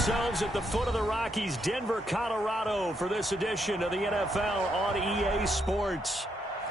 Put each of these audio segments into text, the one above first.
ourselves at the foot of the Rockies, Denver, Colorado, for this edition of the NFL on EA Sports.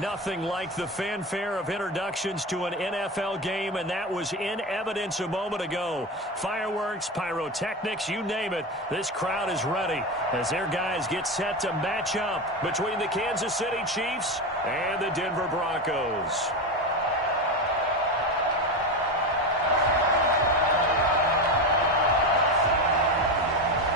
Nothing like the fanfare of introductions to an NFL game, and that was in evidence a moment ago. Fireworks, pyrotechnics, you name it. This crowd is ready as their guys get set to match up between the Kansas City Chiefs and the Denver Broncos.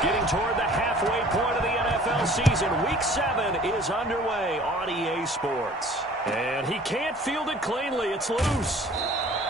Getting toward the halfway point of the NFL season. Week 7 is underway on EA Sports. And he can't field it cleanly. It's loose.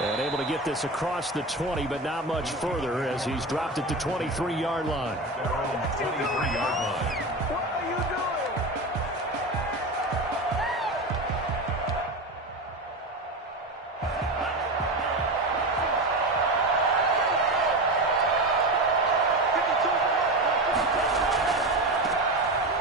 And able to get this across the 20, but not much further as he's dropped it to 23-yard line. 23-yard line.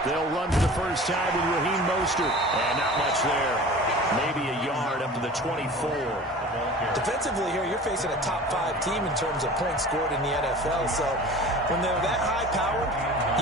They'll run for the first time with Raheem Mostert. And not much there. Maybe a yard up to the 24. Defensively here, you're facing a top 5 team in terms of points scored in the NFL. So when they're that high-powered,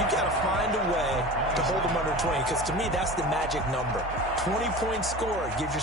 you've got to find a way to hold them under 20. Because to me, that's the magic number. 20 points scored, you give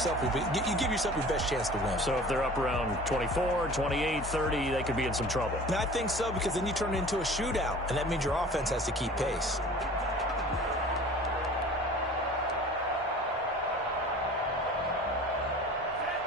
yourself your best chance to win. So if they're up around 24, 28, 30, they could be in some trouble. And I think so, because then you turn it into a shootout. And that means your offense has to keep pace.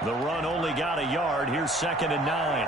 The run only got a yard. Here's 2nd and 9.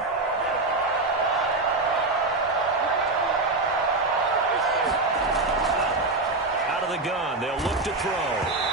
Out of the gun. They'll look to throw.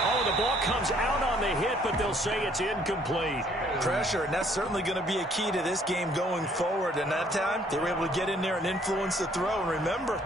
Oh, the ball comes out on the hit, but they'll say it's incomplete. Pressure, and that's certainly going to be a key to this game going forward. And that time, they were able to get in there and influence the throw. And remember,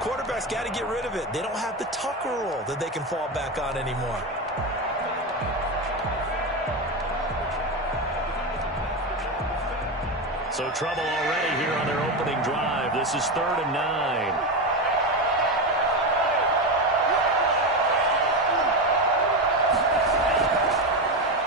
quarterbacks got to get rid of it. They don't have the Tucker rule that they can fall back on anymore. So trouble already here on their opening drive. This is 3rd and 9.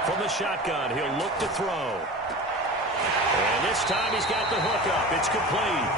From the shotgun, he'll look to throw. And this time he's got the hook up. It's complete.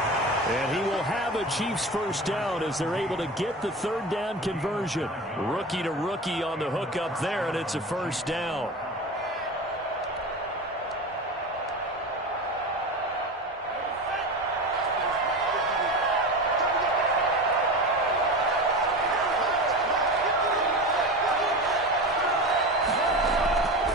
And he will have a Chiefs first down as they're able to get the 3rd down conversion. Rookie to rookie on the hook up there, and it's a first down.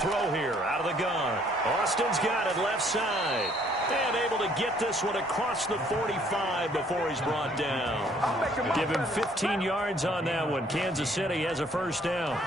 Throw here out of the gun. Austin's got it left side. And able to get this one across the 45 before he's brought down. Give him 15 yards on that one. Kansas City has a first down.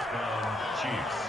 Chiefs.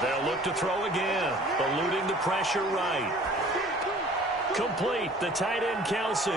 They'll look to throw again, eluding the pressure right. Complete, the tight end Kelsey.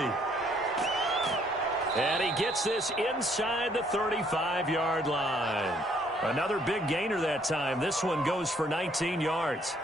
And he gets this inside the 35-yard line. Another big gainer that time. This one goes for 19 yards.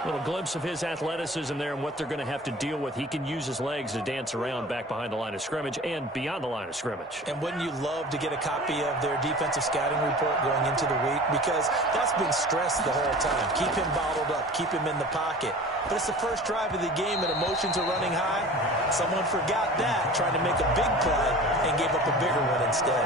A little glimpse of his athleticism there and what they're going to have to deal with. He can use his legs to dance around back behind the line of scrimmage and beyond the line of scrimmage. And wouldn't you love to get a copy of their defensive scouting report going into the week? Because that's been stressed the whole time. Keep him bottled up. Keep him in the pocket. But it's the first drive of the game and emotions are running high. Someone forgot that, trying to make a big play and gave up a bigger one instead.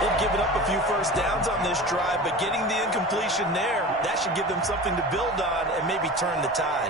They've given up a few first downs on this drive, but getting the incompletion there, that should give them something to build on and maybe turn the tide.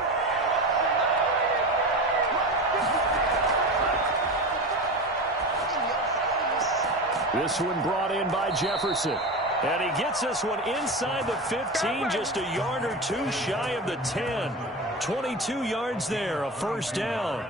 This one brought in by Jefferson. And he gets this one inside the 15, just a yard or two shy of the 10. 22 yards there, a first down.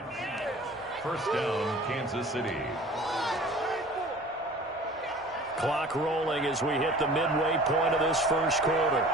First down, Kansas City. Clock rolling as we hit the midway point of this first quarter.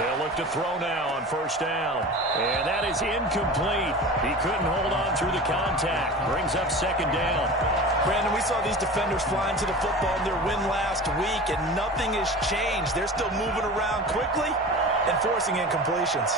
They'll look to throw now on first down. And that is incomplete. He couldn't hold on through the contact. Brings up second down. Brandon, we saw these defenders flying to the football in their win last week, and nothing has changed. They're still moving around quickly and forcing incompletions.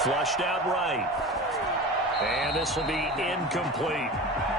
Flushed out right. And this will be incomplete.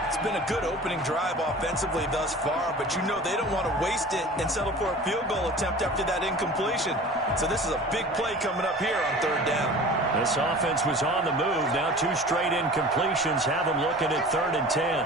It's been a good opening drive offensively thus far, but you know they don't want to waste it and settle for a field goal attempt after that incompletion. So this is a big play coming up here on third down. This offense was on the move. Now 2 straight incompletions have them looking at 3rd and 10.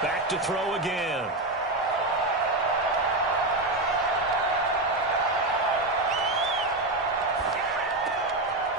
Back to throw again.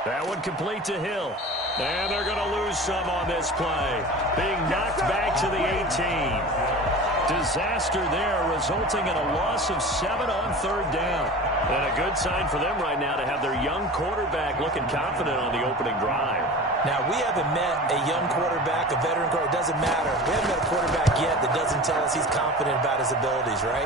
That one complete to Hill. And they're going to lose some on this play. Being knocked back to the 18. Disaster there, resulting in a loss of 7 on third down. And a good sign for them right now to have their young quarterback looking confident on the opening drive. Now, we haven't met a young quarterback, a veteran quarterback. It doesn't matter. We haven't met a quarterback yet that doesn't tell us he's confident about his abilities, right?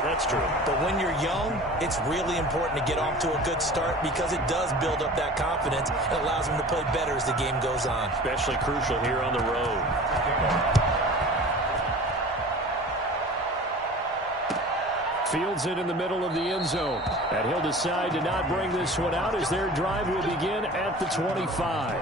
That's true. But when you're young, it's really important to get off to a good start because it does build up that confidence and allows him to play better as the game goes on. Especially crucial here on the road. Fields it in the middle of the end zone. And he'll decide to not bring this one out as their drive will begin at the 25.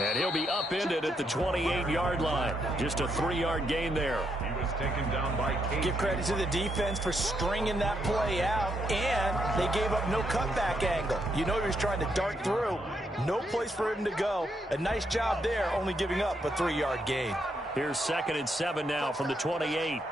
And he'll be upended at the 28-yard line. Just a 3-yard gain there. He was taken down by Case. Give credit to the defense for stringing that play out, and they gave up no cutback angle. You know he was trying to dart through. No place for him to go. A nice job there, only giving up a 3-yard gain. Here's 2nd and 7 now from the 28.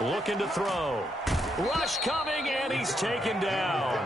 Looking to throw. Rush coming, and he's taken down.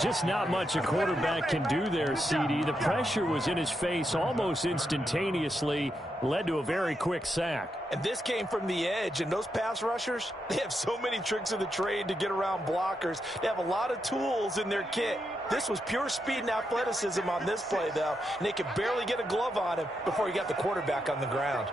Just not much a quarterback can do there, CD. The pressure was in his face almost instantaneously, led to a very quick sack. And this came from the edge, and those pass rushers, they have so many tricks of the trade to get around blockers. They have a lot of tools in their kit. This was pure speed and athleticism on this play, though, and they could barely get a glove on him before he got the quarterback on the ground.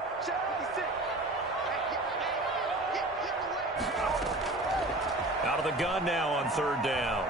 Out of the gun now on third down.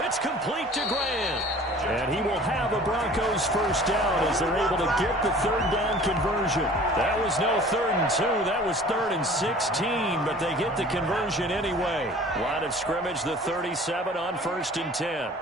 It's complete to Grant. And he will have a Broncos first down as they're able to get the third down conversion. That was no 3rd and 2. That was 3rd and 16, but they get the conversion anyway. Line of scrimmage, the 37 on 1st and 10.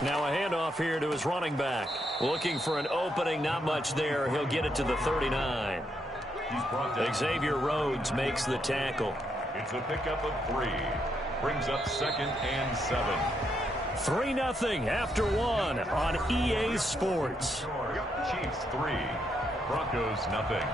Now a handoff here to his running back. Looking for an opening, not much there. He'll get it to the 39. Xavier Rhodes makes the tackle. It's a pickup of 3. Brings up 2nd and 7. 3-0 after 1 on EA Sports. Chiefs 3. Broncos nothing.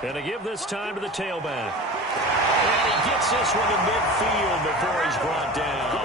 And to give this time to the tailback. And he gets this one in midfield before he's brought down.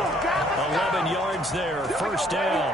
11 yards there, first down.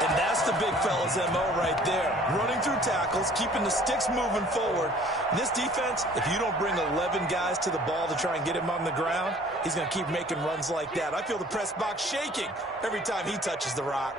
And that's the big fella's MO right there. Running through tackles, keeping the sticks moving forward. This defense, if you don't bring 11 guys to the ball to try and get him on the ground, he's going to keep making runs like that. I feel the press box shaking every time he touches the rock.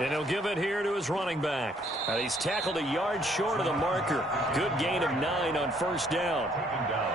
And he'll give it here to his running back. And he's tackled a yard short of the marker. Good gain of 9 on first down.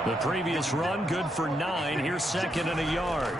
The previous run, good for 9. Here's second and a yard.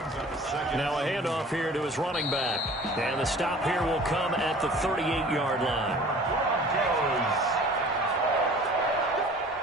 Now a handoff here to his running back. And the stop here will come at the 38-yard line.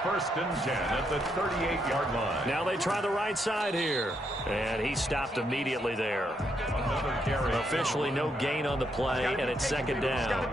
First and 10 at the 38-yard line. Now they try the right side here. And he stopped immediately there. Another carry. Officially no gain on the play, and it's second down.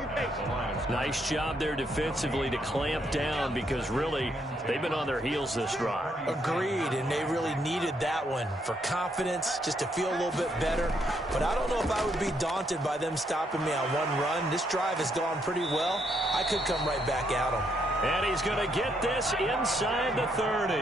Nice job there defensively to clamp down because really they've been on their heels this drive. Agreed, and they really needed that one for confidence, just to feel a little bit better. But I don't know if I would be daunted by them stopping me on one run. This drive has gone pretty well. I could come right back at them. And he's going to get this inside the 30.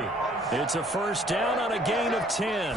It's a first down on a gain of 10.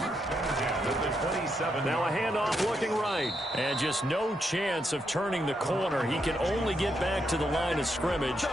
Now a handoff looking right. And just no chance of turning the corner. He can only get back to the line of scrimmage.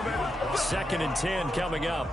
Second and 10 coming up.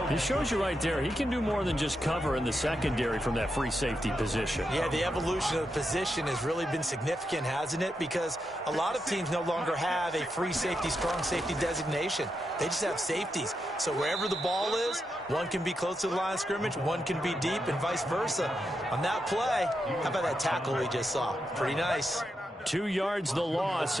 It shows you right there, he can do more than just cover in the secondary from that free safety position. Yeah, the evolution of the position has really been significant, hasn't it? Because a lot of teams no longer have a free safety, strong safety designation. They just have safeties. So wherever the ball is, one can be close to the line of scrimmage, one can be deep, and vice versa. On that play, how about that tackle we just saw? Pretty nice. 2 yards the loss,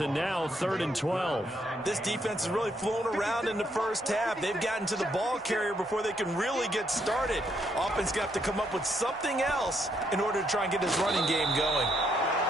and now 3rd and 12. This defense has really flown around in the first half. They've gotten to the ball carrier before they can really get started. Offense got to come up with something else in order to try and get this running game going.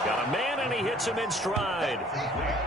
Got a man, and he hits him in stride.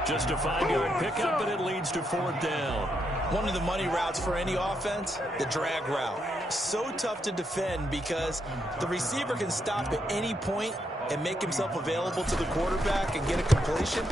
Just a 5-yard pickup, and it leads to 4th down. One of the money routes for any offense, the drag route. So tough to defend because the receiver can stop at any point and make himself available to the quarterback and get a completion.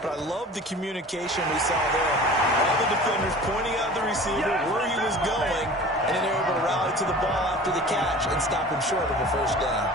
But I love the communication we saw there. All the defenders pointing out the receiver, where he was going, and then they were able to rally to the ball after the catch and stop him short of a first down.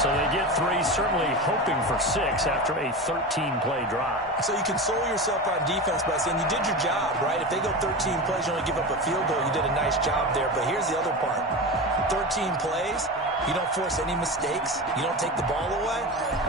So they get 3, certainly hoping for 6 after a 13-play drive. So you console yourself on defense by saying you did your job, right? If they go 13 plays, you only give up a field goal, you did a nice job there. But here's the other part. 13 plays, you don't force any mistakes, you don't take the ball away.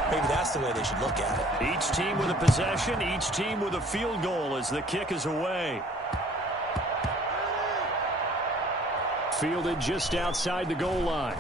Maybe that's the way they should look at it. Each team with a possession, each team with a field goal as the kick is away. Fielded just outside the goal line.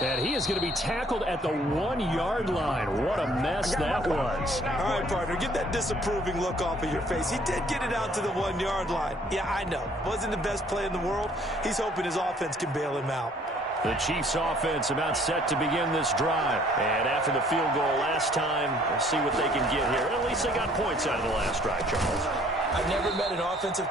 And he is going to be tackled at the 1-yard line. What a mess that was. All right, partner, get that disapproving look off of your face. He did get it out to the 1-yard line. Yeah, I know. Wasn't the best play in the world. He's hoping his offense can bail him out. The Chiefs offense about set to begin this drive. And after the field goal last time, we'll see what they can get here. At least they got points out of the last drive, Charles. I've never met an offensive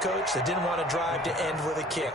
coach that didn't want to drive to end with a kick.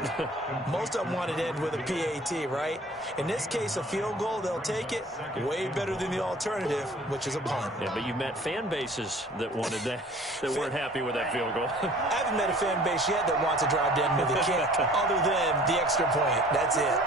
Most of them wanted to end with a PAT, right? In this case, a field goal, they'll take it. Way better than the alternative, which is a punt. Yeah, but you met fan bases that wanted that, that weren't happy with that field goal. I haven't met a fan base yet that wants to drive to end with a kick, other than the extra point. That's it.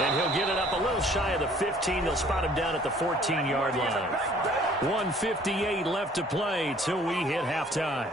And he'll get it up a little shy of the 15. They'll spot him down at the 14-yard line. 1:58 left to play till we hit halftime.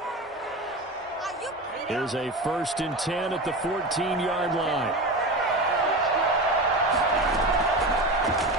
Here's a 1st and 10 at the 14-yard line.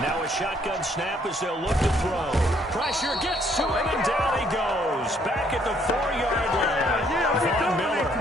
Now a shotgun snap as they'll look to throw. Pressure gets to him, and down he goes. Back at the 4-yard line. Von Miller.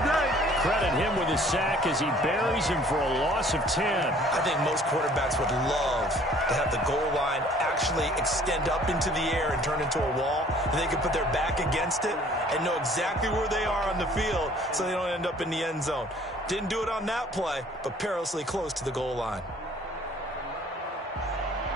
Credit him with his sack as he buries him for a loss of 10. I think most quarterbacks would love to have the goal line actually extend up into the air and turn into a wall, and they can put their back against it and know exactly where they are on the field so they don't end up in the end zone. Didn't do it on that play, but perilously close to the goal line.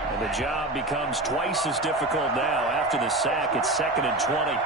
And the job becomes twice as difficult now. After the sack, it's 2nd and 20.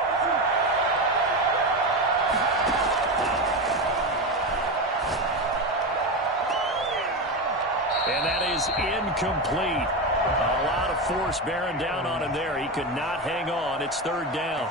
And that is incomplete. A lot of force bearing down on him there. He could not hang on. It's third down.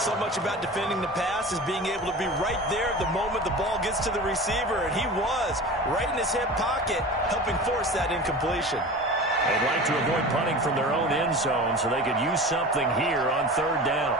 So much about defending the pass is being able to be right there the moment the ball gets to the receiver, and he was right in his hip pocket, helping force that incompletion. They'd like to avoid punting from their own end zone so they could use something here on third down.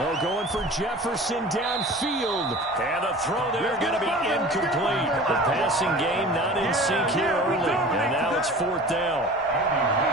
Oh, going for Jefferson downfield. And the throw there going to be incomplete. The passing game not in sync here early. And now it's fourth down.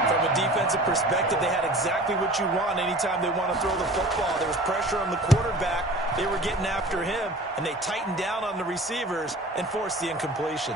From a defensive perspective, they had exactly what you want anytime they want to throw the football. There was pressure on the quarterback. They were getting after him, and they tightened down on the receivers and forced the incompletion.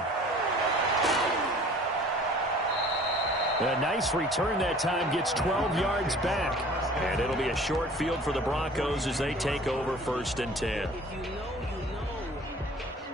A nice return that time, gets 12 yards back. And it'll be a short field for the Broncos as they take over first and 10. If you know, you know.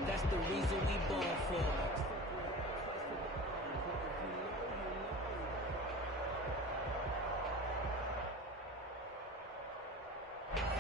That's the reason we ball for.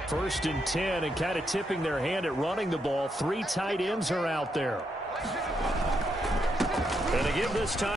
First and 10, and kind of tipping their hand at running the ball. 3 tight ends are out there. And to give this time.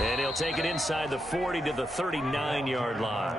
And he'll take it inside the 40 to the 39-yard line.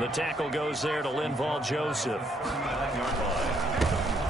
The tackle goes there to Linval Joseph.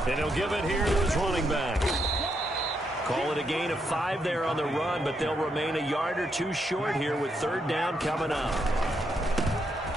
And he'll give it here to his running back. Call it a gain of 5 there on the run, but they'll remain a yard or 2 short here with third down coming up.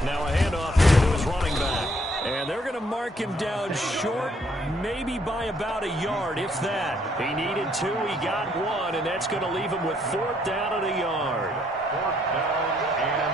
Now a handoff here to his running back. And they're going to mark him down short, maybe by about a yard, if that. He needed 2, he got 1, and that's going to leave him with fourth down and a yard. Fourth down and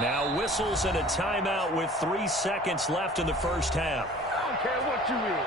1. Now whistles and a timeout with 3 seconds left in the first half. I don't care what you is.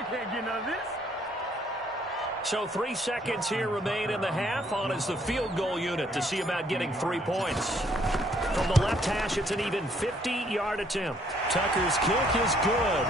You can't get none of this. So 3 seconds here remain in the half. On is the field goal unit to see about getting 3 points. From the left hash, it's an even 50-yard attempt. Tucker's kick is good.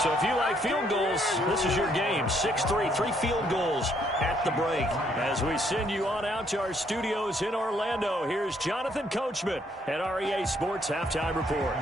So if you like field goals, this is your game. 6-3, 3 field goals at the break. As we send you on out to our studios in Orlando, here's Jonathan Coachman at REA Sports Halftime Report.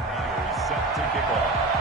set to kick off.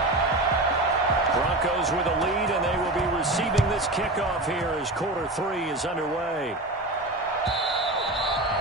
Broncos with a lead, and they will be receiving this kickoff here as quarter 3 is underway.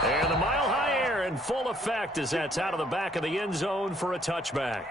And the mile-high air in full effect as that's out of the back of the end zone for a touchback.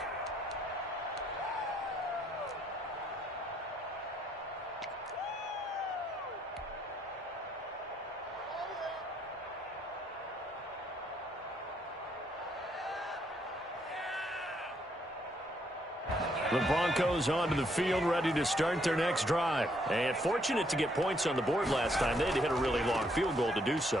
The Broncos onto the field, ready to start their next drive. And fortunate to get points on the board last time. They had to hit a really long field goal to do so.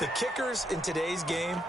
The kickers in today's game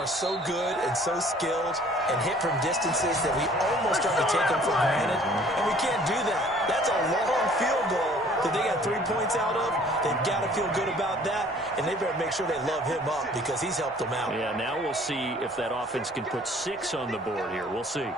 are so good and so skilled and hit from distances that we almost start to take them for granted. And we can't do that. That's a long field goal that they got 3 points out of. They've got to feel good about that, and they better make sure they love him up because he's helped them out. Yeah, now we'll see if that offense can put 6 on the board here. We'll see.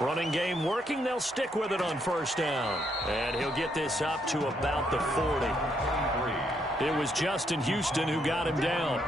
Running game working. They'll stick with it on first down. And he'll get this up to about the 40. It was Justin Houston who got him down.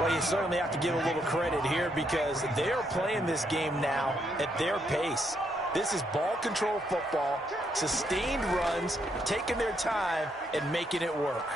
Well, you certainly have to give a little credit here because they're playing this game now at their pace. This is ball control football, sustained runs, taking their time and making it work.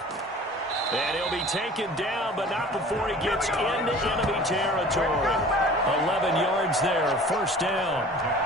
And he'll be taken down, but not before he gets into enemy territory. 11 yards there, first down.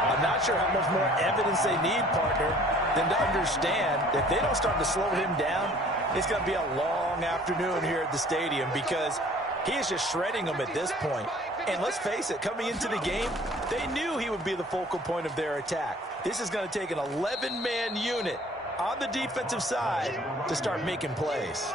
I'm not sure how much more evidence they need, partner, than to understand that if they don't start to slow him down, it's going to be a long afternoon here at the stadium because he is just shredding them at this point. And let's face it, coming into the game, they knew he would be the focal point of their attack. This is going to take an 11-man unit on the defensive side to start making plays.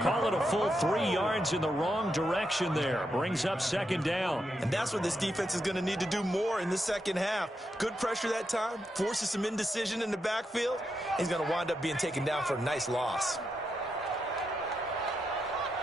Call it a full 3 yards in the wrong direction there. Brings up second down. And that's what this defense is going to need to do more in the second half. Good pressure that time, forces some indecision in the backfield. He's going to wind up being taken down for a nice loss.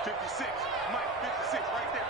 56, Mike, 56, right there,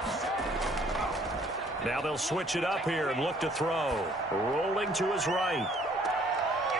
56. Now they'll switch it up here and look to throw. Rolling to his right.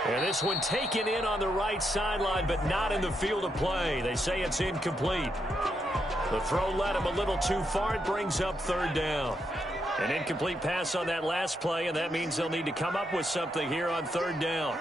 And this one taken in on the right sideline, but not in the field of play. They say it's incomplete. The throw led him a little too far. It brings up third down. An incomplete pass on that last play, and that means they'll need to come up with something here on third down.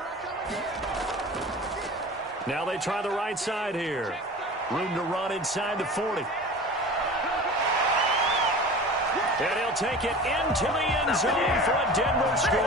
Now they try the right side here. Room to run inside the 40. And he'll take it into the end zone for a Denver score.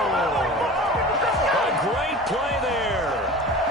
A great play there.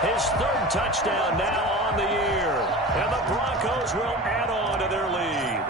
His third touchdown now on the year. And the Broncos will add on to their lead.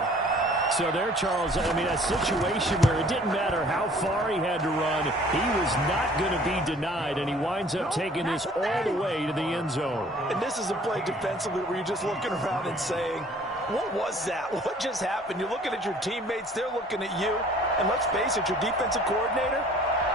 So there, Charles, I mean, a situation where it didn't matter how far he had to run, he was not going to be denied, and he winds up taking this all the way to the end zone. And this is a play defensively where you're just looking around and saying, what was that? What just happened? You're looking at your teammates. They're looking at you. And let's face it, your defensive coordinator,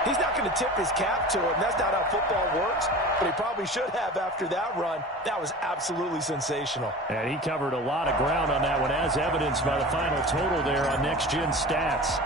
he's not going to tip his cap to him. That's not how football works. But he probably should have after that run. That was absolutely sensational. And he covered a lot of ground on that one, as evidenced by the final total there on Next Gen Stats.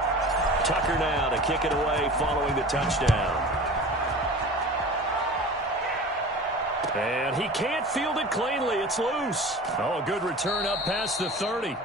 Tucker now to kick it away following the touchdown. And he can't field it cleanly. It's loose. Oh, a good return up past the 30.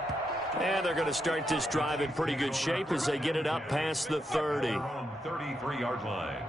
And they're going to start this drive in pretty good shape as they get it up past the 30. 33-yard line.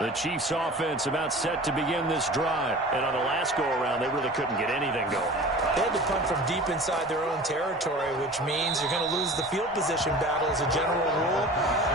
The Chiefs offense about set to begin this drive. And on the last go-around, they really couldn't get anything going. They had to punt from deep inside their own territory, which means you're going to lose the field position battle as a general rule.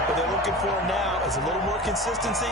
What they're looking for now is a little more consistency,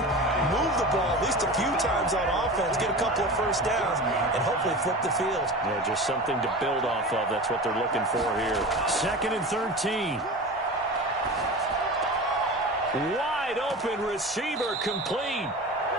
move the ball at least a few times on offense, get a couple of first downs, and hopefully flip the field. Yeah, just something to build off of. That's what they're looking for here. 2nd and 13. Wide open receiver complete.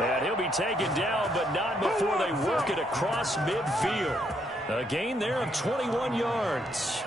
And he'll be taken down, but not before they work it across midfield. A gain there of 21 yards.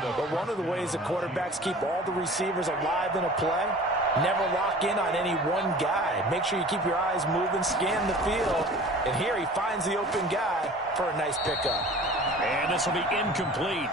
But one of the ways that quarterbacks keep all the receivers alive in a play, never lock in on any one guy. Make sure you keep your eyes moving, scan the field. And here he finds the open guy for a nice pickup. And this will be incomplete.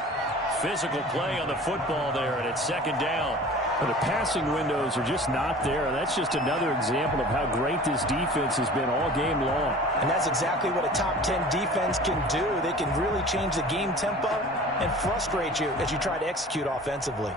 Physical play on the football there, and it's 2nd down. But the passing windows are just not there. That's just another example of how great this defense has been all game long. And that's exactly what a top 10 defense can do. They can really change the game tempo and frustrate you as you try to execute offensively.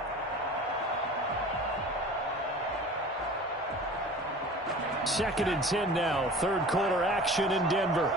Second and 10 now. Third quarter action in Denver.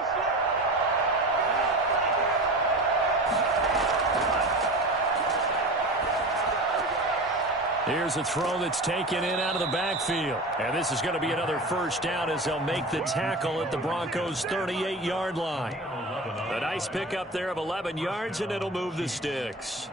Here's a throw that's taken in out of the backfield. And this is going to be another first down as they'll make the tackle at the Broncos' 38-yard line. A nice pickup there of 11 yards, and it'll move the sticks.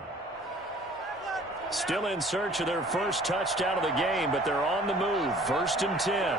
Still in search of their first touchdown of the game, but they're on the move. 1st and 10.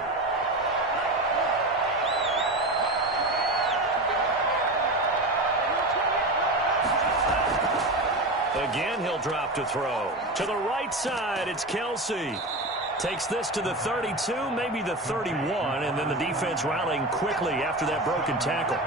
Again, he'll drop to throw. To the right side, it's Kelsey. Takes this to the 32, maybe the 31, and then the defense rallying quickly after that broken tackle.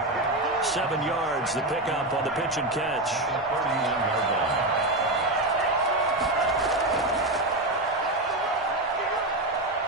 7 yards, the pickup on the pitch and catch. 31-yard line.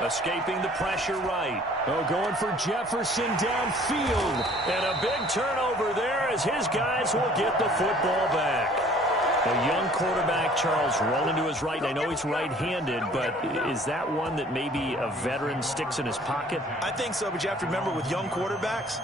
Escaping the pressure right. Oh, going for Jefferson downfield. And a big turnover there as his guys will get the football back. A young quarterback, Charles, rolling to his right. I know he's right-handed, but is that one that maybe a veteran sticks in his pocket? I think so, but you have to remember with young quarterbacks,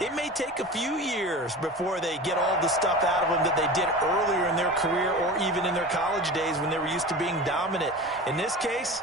it may take a few years before they get all the stuff out of them that they did earlier in their career or even in their college days when they were used to being dominant. In this case,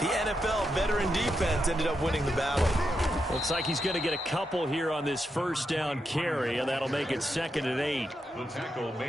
the NFL veteran defense ended up winning the battle. Looks like he's going to get a couple here on this first down carry, and that'll make it 2nd and 8.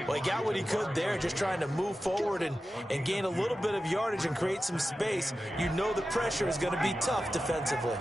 Well, he got what he could there, just trying to move forward and gain a little bit of yardage and create some space. You know the pressure is going to be tough defensively.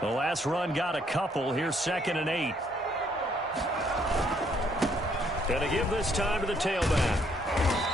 The last run got a couple. Here's 2nd and 8. Going to give this time to the tailback.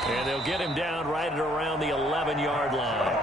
And they'll get him down right at around the 11-yard line.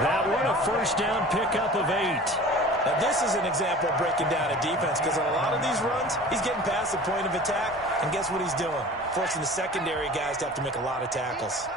That one a first down pickup of 8. Now, this is an example of breaking down a defense because on a lot of these runs, he's getting past the point of attack, and guess what he's doing? Forcing the secondary guys to have to make a lot of tackles.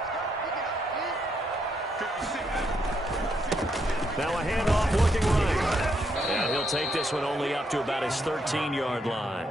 Now a handoff looking right. And he'll take this one only up to about his 13-yard line.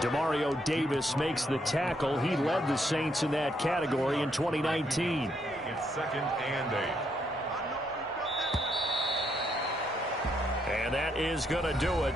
Demario Davis makes the tackle. He led the Saints in that category in 2019. It's 2nd and 8. And that is going to do it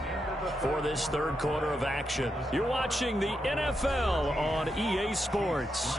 for this third quarter of action. You're watching the NFL on EA Sports.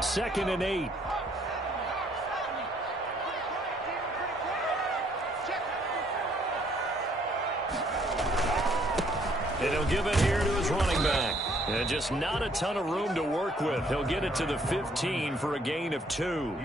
2nd and 8. And he'll give it here to his running back. And just not a ton of room to work with. He'll get it to the 15 for a gain of 2.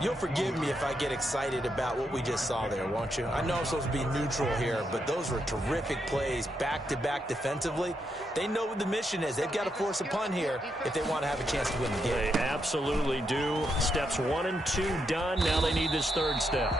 You'll forgive me if I get excited about what we just saw there, won't you? I know I'm supposed to be neutral here, but those were terrific plays back-to-back defensively. They know what the mission is. They've got to force a punt here if they want to have a chance to win the game. They absolutely do. Steps 1 and 2 done. Now they need this third step.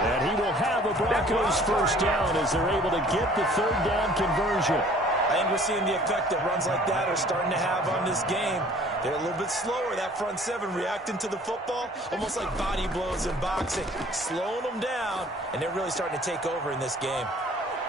And he will have a Broncos first down as they're able to get the third down conversion. I think we're seeing the effect that runs like that are starting to have on this game. They're a little bit slower, that front seven, reacting to the football, almost like body blows in boxing, slowing them down, and they're really starting to take over in this game.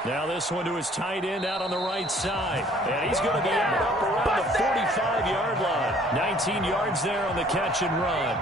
Now this one to his tight end out on the right side. And he's going to be out up around the 45-yard line. 19 yards there on the catch and run.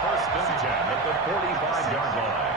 1st and 10 at the 45-yard line.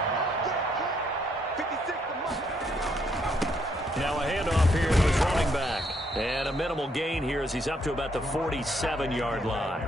Now a handoff here to his running back. And a minimal gain here as he's up to about the 47-yard line.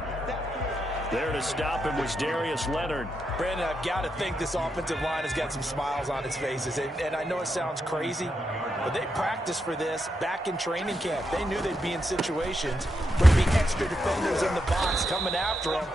There to stop him was Darius Leonard. Brandon, I've got to think this offensive line has got some smiles on its faces. And I know it sounds crazy, but they practiced for this back in training camp. They knew they'd be in situations where there'd be extra defenders in the box coming after them,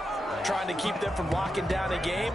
trying to keep them from locking down a game.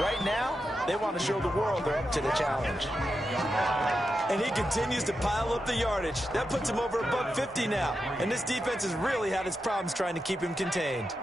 Right now, they want to show the world they're up to the challenge. And he continues to pile up the yardage. That puts him over $150 now. And this defense has really had its problems trying to keep him contained.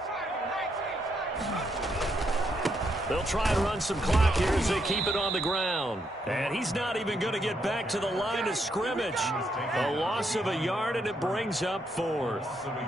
They'll try and run some clock here as they keep it on the ground. And he's not even going to get back to the line of scrimmage. A loss of a yard, and it brings up 4th.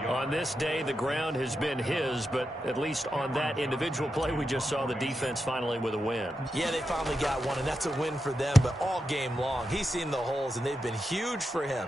On this day, the ground has been his, but at least on that individual play, we just saw the defense finally with a win. Yeah, they finally got one, and that's a win for them, but all game long, he's seen the holes, and they've been huge for him.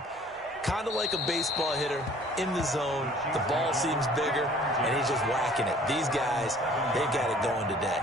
Kind of like a baseball hitter in the zone. The ball seems bigger, and he's just whacking it. These guys, they've got it going today.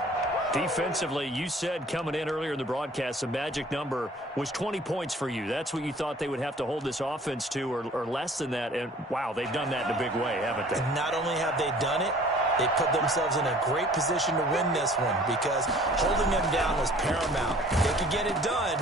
Defensively, you said coming in earlier in the broadcast, the magic number was 20 points for you. That's what you thought they would have to hold this offense to, or less than that. And, wow, they've done that in a big way, haven't they? And not only have they done it, they put themselves in a great position to win this one because holding them down was paramount. If they could get it done,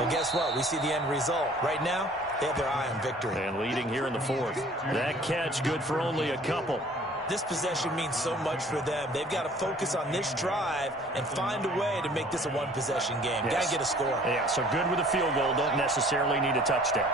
well, guess what? We see the end result. Right now, they have their eye on victory. And leading here in the 4th. That catch good for only a couple. This possession means so much for them. They've got to focus on this drive and find a way to make this a one-possession game. Yes. Got to get a score. Yeah, so good with a field goal. Don't necessarily need a touchdown.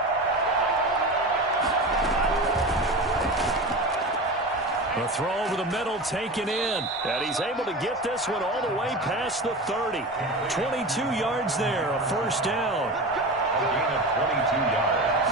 A throw over the middle taken in. And he's able to get this one all the way past the 30. 22 yards there, a first down. A gain of 22 yards.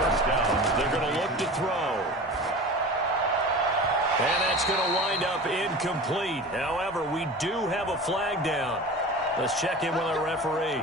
First down. They're going to look to throw. And that's going to wind up incomplete. However, we do have a flag down. Let's check in with our referee.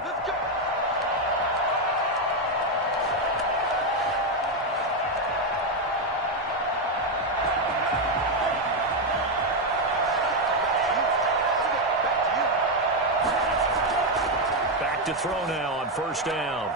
Back to throw now on first down.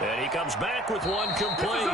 And he comes back with one complete.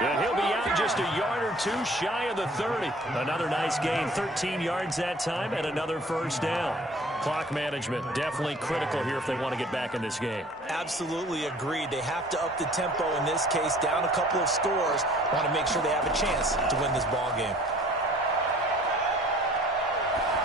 And he'll be out just a yard or two shy of the 30. Another nice gain, 13 yards that time, and another first down. Clock management definitely critical here if they want to get back in this game. Absolutely agreed. They have to up the tempo in this case, down a couple of scores. Want to make sure they have a chance to win this ball game.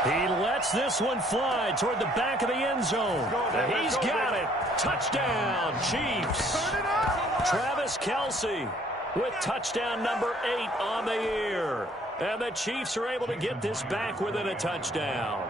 He lets this one fly toward the back of the end zone. And he's got it. Touchdown, Chiefs. Travis Kelce with touchdown number 8 on the year. And the Chiefs are able to get this back within a touchdown.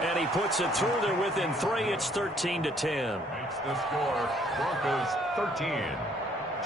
And he puts it through there within 3. It's 13-10. Makes the score Broncos 13,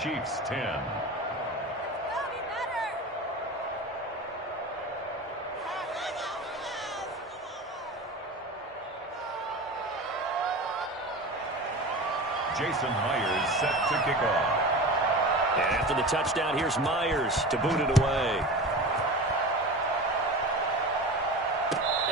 Chiefs 10. Jason Myers set to kick off. And after the touchdown, here's Myers to boot it away.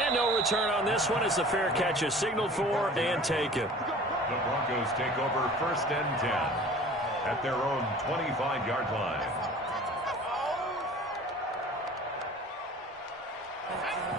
And no return on this one as the fair catch is signaled for and taken. The Broncos take over 1st and 10 at their own 25-yard line.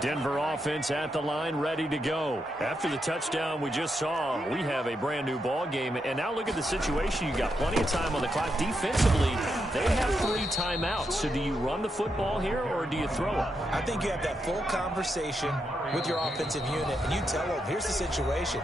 Denver offense at the line, ready to go. After the touchdown we just saw, we have a brand new ball game. And now look at the situation. You got plenty of time on the clock. Defensively, they have 3 timeouts. So do you run the football here or do you throw it? I think you have that full conversation with your offensive unit, and you tell them, here's the situation.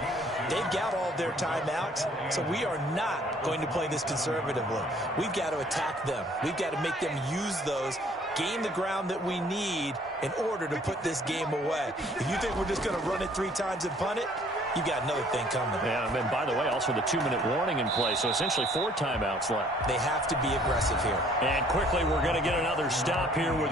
They've got all of their timeouts, so we are not going to play this conservatively. We've got to attack them. We've got to make them use those, gain the ground that we need in order to put this game away. If you think we're just going to run it 3 times and punt it, you've got another thing coming. Yeah, and by the way, also the 2-minute warning in play, so essentially 4 timeouts left. They have to be aggressive here. And quickly, we're going to get another stop here with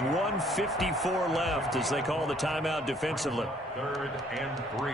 1:54 left as they call the timeout defensively. 3rd and 3.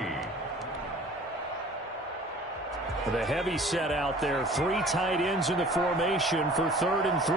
The heavy set out there. 3 tight ends in the formation for 3rd and 3.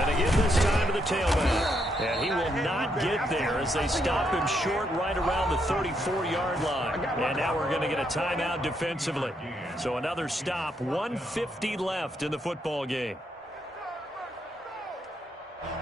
And again this time to the tailback. And he will not get there as they stop him short right around the 34-yard line. And now we're going to get a timeout defensively. So another stop, 1:50 left in the football game.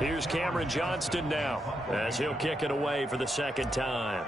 Here's Cameron Johnston now as he'll kick it away for the 2nd time.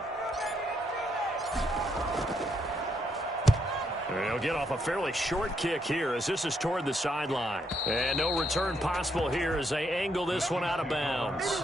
He'll get off a fairly short kick here as this is toward the sideline. And no return possible here as they angle this one out of bounds.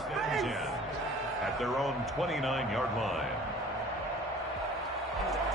At their own 29-yard line.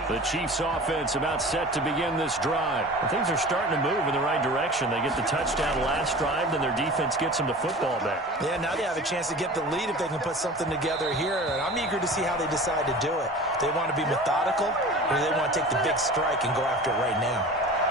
The Chiefs offense about set to begin this drive. And things are starting to move in the right direction. They get the touchdown last drive, then their defense gets them the football back. Yeah, now they have a chance to get the lead if they can put something together here. And I'm eager to see how they decide to do it. They want to be methodical, or they want to take the big strike and go after it right now.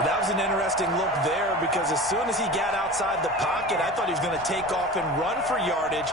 That was an interesting look there because as soon as he got outside the pocket, I thought he was going to take off and run for yardage.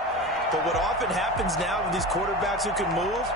But what often happens now with these quarterbacks who can move,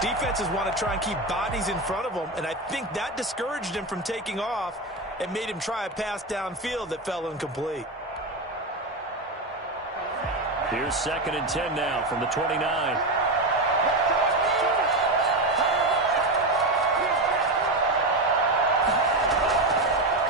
defenses want to try and keep bodies in front of them, and I think that discouraged him from taking off and made him try a pass downfield that fell incomplete. Here's 2nd and 10 now from the 29.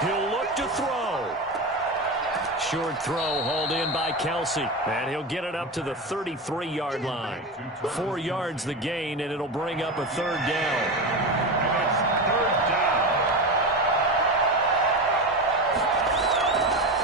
He'll look to throw. Short throw hauled in by Kelsey. And he'll get it up to the 33-yard line. 4 yards the gain, and it'll bring up a 3rd down.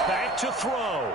Back to throw.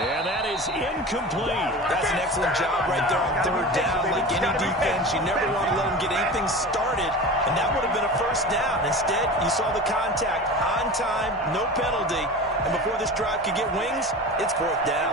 And that is incomplete. That's an excellent job right there on 3rd down. Like any defense, you never want to let them get anything started, and that would have been a 1st down. Instead, you saw the contact on time, no penalty, and before this drive could get wings, it's 4th down.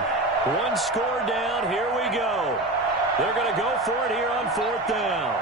1 score down. Here we go. They're going to go for it here on 4th down.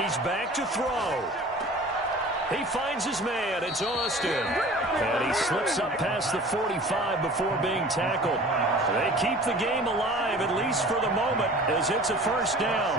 He's back to throw. He finds his man. It's Austin. And he slips up past the 45 before being tackled. They keep the game alive, at least for the moment, as it's a 1st down.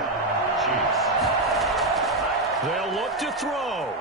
They'll look to throw.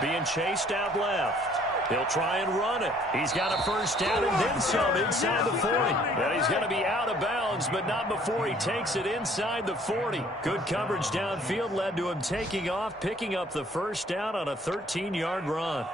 Being chased out left. He'll try and run it. He's got a 1st down and then some inside the 40. And he's going to be out of bounds, but not before he takes it inside the 40. Good coverage downfield led to him taking off, picking up the 1st down on a 13-yard run.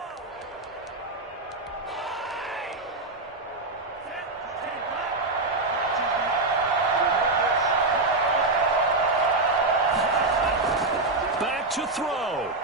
Back to throw.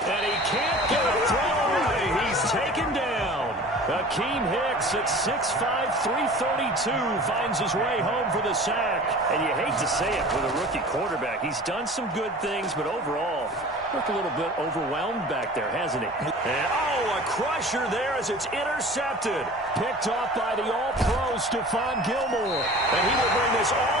And he can't get a throw away. He's taken down. Akeem Hicks at 6'5", 332 finds his way home for the sack. And you hate to say it with a rookie quarterback. He's done some good things, but overall, Looked a little bit overwhelmed back there, hasn't he? And, oh, a crusher there as it's intercepted. Picked off by the All-Pro Stephon Gilmore. And he will bring this all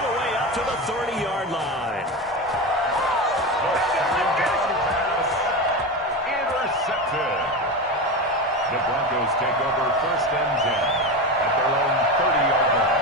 the way up to the 30-yard line. Intercepted. The Broncos take over 1st and 10 at their own 30-yard line.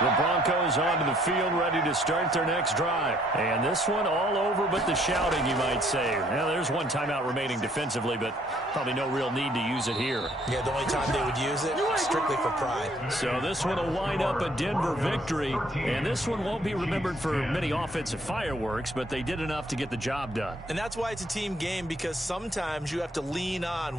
The Broncos onto the field, ready to start their next drive. And this one all over but the shouting, you might say. Now, there's one timeout remaining defensively, but probably no real need to use it here. Yeah, the only time they would use it, strictly for pride. So this one will wind up a Denver victory. And this one won't be remembered for many offensive fireworks, but they did enough to get the job done. And that's why it's a team game, because sometimes you have to lean on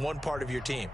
one part of your team.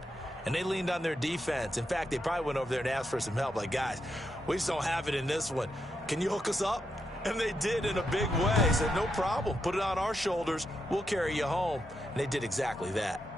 And they leaned on their defense. In fact, they probably went over there and asked for some help. Like, guys, we just don't have it in this one. Can you hook us up? And they did in a big way. Said, no problem. Put it on our shoulders. We'll carry you home. And they did exactly that.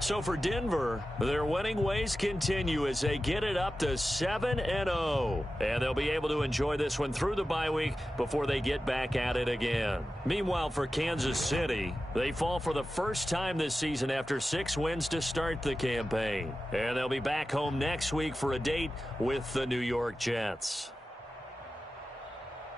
So for Denver, their winning ways continue as they get it up to 7-0. And they'll be able to enjoy this one through the bye week before they get back at it again. Meanwhile, for Kansas City, they fall for the first time this season after 6 wins to start the campaign. And they'll be back home next week for a date with the New York Jets.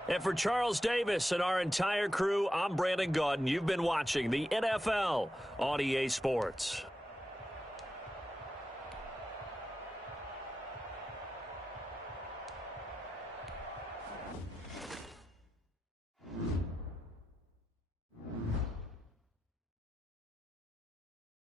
And for Charles Davis and our entire crew, I'm Brandon Gaudin. You've been watching the NFL on EA Sports.